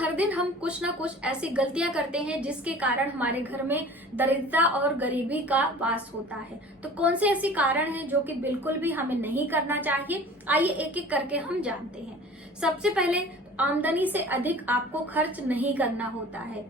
हर दिन हम कुछ ना कुछ ऐसी गलतियां करते हैं जिसके कारण हमारे घर में दरिद्रता और गरीबी का वास होता है। तो कौन से ऐसे कारण हैं जो कि बिल्कुल भी हमें नहीं करना चाहिए, आइए एक एक करके हम जानते हैं। सबसे पहले, आमदनी से अधिक आपको खर्च नहीं करना होता है,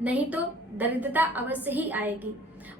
नहीं तो दरिद्रता अवश्य ही आएगी।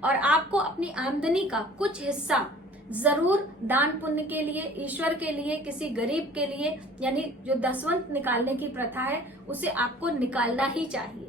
और आपको अपनी आमदनी का कुछ हिस्सा जरूर दान पुण्य के लिए, ईश्वर के लिए, किसी गरीब के लिए, यानी जो दसवंत निकालने की प्रथा है उसे आपको निकालना ही चाहिए।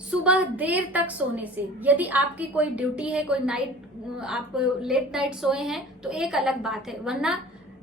सुबह देर तक सोने से, यदि आपकी कोई ड्यूटी है, कोई नाइट, आप लेट नाइट सोए हैं तो एक अलग बात है, वरना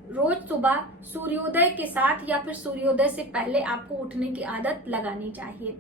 रोज सुबह सूर्योदय के साथ या फिर सूर्योदय से पहले आपको उठने की आदत लगानी चाहिए।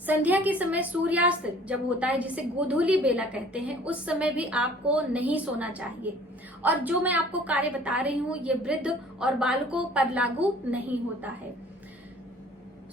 संध्या के समय सूर्यास्त जब होता है, जिसे गोधूली बेला कहते हैं, उस समय भी आपको नहीं सोना चाहिए। और जो मैं आपको कार्य बता रही हूँ ये वृद्ध और बालकों पर लागू नहीं होता है।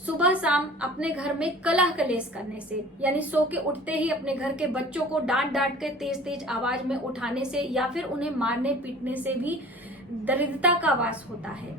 सुबह शाम अपने घर में कलह कलेश करने से, यानी सो के उठते ही अपने घर के बच्चों को डांट डांट के तेज तेज आवाज में उठाने से या फिर उन्हें मारने पीटने से भी दरिद्रता का वास होता है।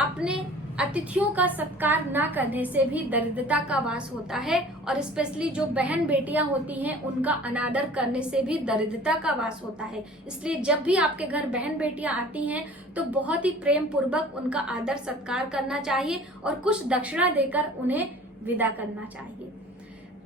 अपने अतिथियों का सत्कार ना करने से भी दरिद्रता का वास होता है। और स्पेशली जो बहन बेटियां होती हैं उनका अनादर करने से भी दरिद्रता का वास होता है। इसलिए जब भी आपके घर बहन बेटियां आती हैं तो बहुत ही प्रेम पूर्वक उनका आदर सत्कार करना चाहिए और कुछ दक्षिणा देकर उन्हें विदा करना चाहिए।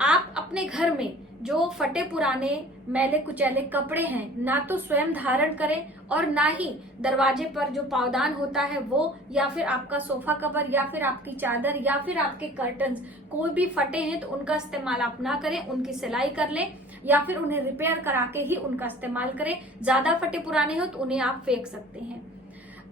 आप अपने घर में जो फटे पुराने मैले कुचैले कपड़े हैं ना तो स्वयं धारण करें और ना ही दरवाजे पर जो पावदान होता है वो, या फिर आपका सोफा कवर, या फिर आपकी चादर, या फिर आपके कर्टन्स कोई भी फटे हैं तो उनका इस्तेमाल आप ना करें। उनकी सिलाई कर लें या फिर उन्हें रिपेयर करा के ही उनका इस्तेमाल करें। ज्यादा फटे पुराने हो तो उन्हें आप फेंक सकते हैं।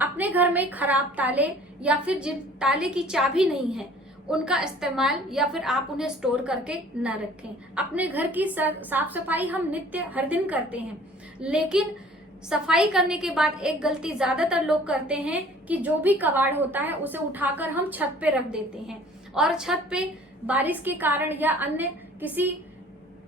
अपने घर में खराब ताले या फिर जिन ताले की चाबी नहीं है उनका इस्तेमाल या फिर आप उन्हें स्टोर करके न रखें। अपने घर की साफ सफाई हम नित्य हर दिन करते हैं, लेकिन सफाई करने के बाद एक गलती ज्यादातर लोग करते हैं कि जो भी कबाड़ होता है उसे उठाकर हम छत पे रख देते हैं और छत पे बारिश के कारण या अन्य किसी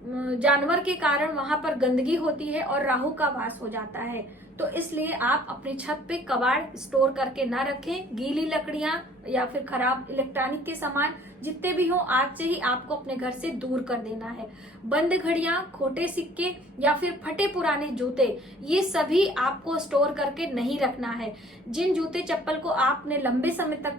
जानवर के कारण वहां पर गंदगी होती है और राहु का वास हो जाता है। तो इसलिए आप अपनी छत पे कबाड़ स्टोर करके ना रखें। गीली लकड़ियां या फिर खराब इलेक्ट्रॉनिक के सामान जितने भी हो आज से ही आपको अपने घर से दूर कर देना है। बंद घड़ियां, खोटे सिक्के या फिर फटे पुराने जूते, ये सभी आपको स्टोर करके नहीं रखना है। जिन जूते चप्पल को आपने लंबे समय तक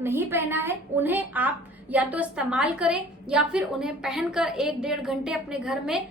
नहीं पहना है उन्हें आप या तो इस्तेमाल करें या फिर उन्हें पहनकर 1-1.5 घंटे अपने घर में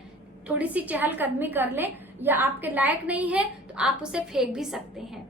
थोड़ी सी चहलकदमी कर लें, या आपके लायक नहीं है तो आप उसे फेंक भी सकते हैं।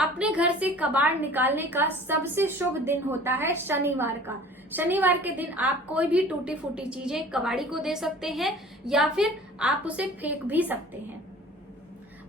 अपने घर से कबाड़ निकालने का सबसे शुभ दिन होता है शनिवार का। शनिवार के दिन आप कोई भी टूटी फूटी चीजें कबाड़ी को दे सकते हैं या फिर आप उसे फेंक भी सकते हैं।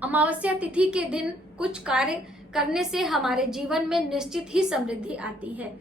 अमावस्या तिथि के दिन कुछ कार्य करने से हमारे जीवन में निश्चित ही समृद्धि आती है।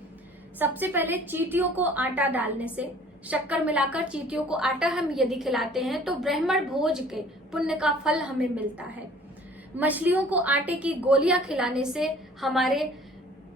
सबसे पहले चींटियों को आटा डालने से, शक्कर मिलाकर चींटियों को आटा हम यदि खिलाते हैं तो ब्राह्मण भोज के पुण्य का फल हमें मिलता है। मछलियों को आटे की गोलियां खिलाने से हमारे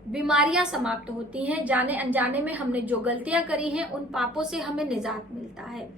बीमारियां समाप्त होती हैं। जाने अनजाने में हमने जो गलतियां करी हैं उन पापों से हमें निजात मिलता है।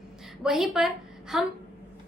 वहीं पर हम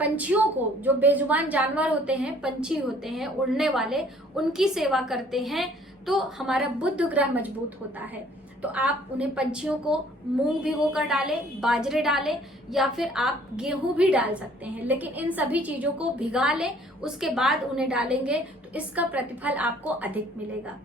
पंछियों को, जो बेजुबान जानवर होते हैं, पंछी होते हैं उड़ने वाले, उनकी सेवा करते हैं तो हमारा बुध ग्रह मजबूत होता है। तो आप उन्हें पंछियों को मूंग भिगो कर डालें, बाजरे डालें या फिर आप गेहूं भी डाल सकते हैं, लेकिन इन सभी चीजों को भिगा लें, उसके बाद उन्हें डालेंगे तो इसका प्रतिफल आपको अधिक मिलेगा।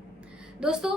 दोस्तों,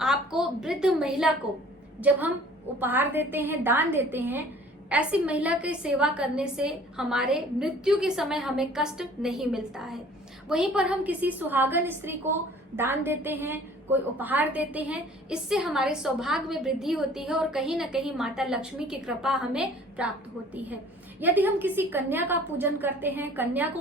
आपको वृद्ध महिला को जब हम उपहार देते हैं, दान देते हैं, ऐसी महिला की सेवा करने से हमारे मृत्यु के समय हमें कष्ट नहीं मिलता है। वहीं पर हम किसी सुहागन स्त्री को दान देते हैं, कोई उपहार देते हैं, इससे हमारे सौभाग्य में वृद्धि होती है और कहीं न कहीं माता लक्ष्मी की कृपा हमें प्राप्त होती है। यदि हम किसी कन्या का पूजन करते हैं, कन्या को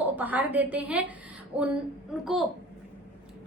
उपहार देते हैं, उनको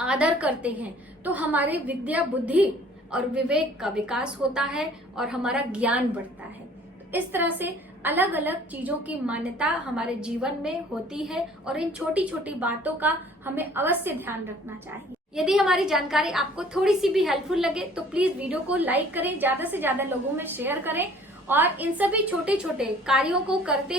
आदर करते हैं, तो हमारे विद्या, बुद्धि और विवेक का विकास होता है और हमारा ज्ञान बढ़ता है। तो इस तरह से अलग अलग चीजों की मान्यता हमारे जीवन में होती है और इन छोटी छोटी बातों का हमें अवश्य ध्यान रखना चाहिए। यदि हमारी जानकारी आपको थोड़ी सी भी हेल्पफुल लगे तो प्लीज वीडियो को लाइक करें, ज्यादा से ज्यादा लोगों में शेयर करें और इन सभी छोटे छोटे कार्यों को करते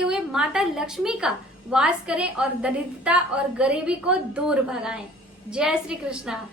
हुए माता लक्ष्मी का वास करें और दरिद्रता और गरीबी को दूर भगाएं। जय श्री कृष्णा।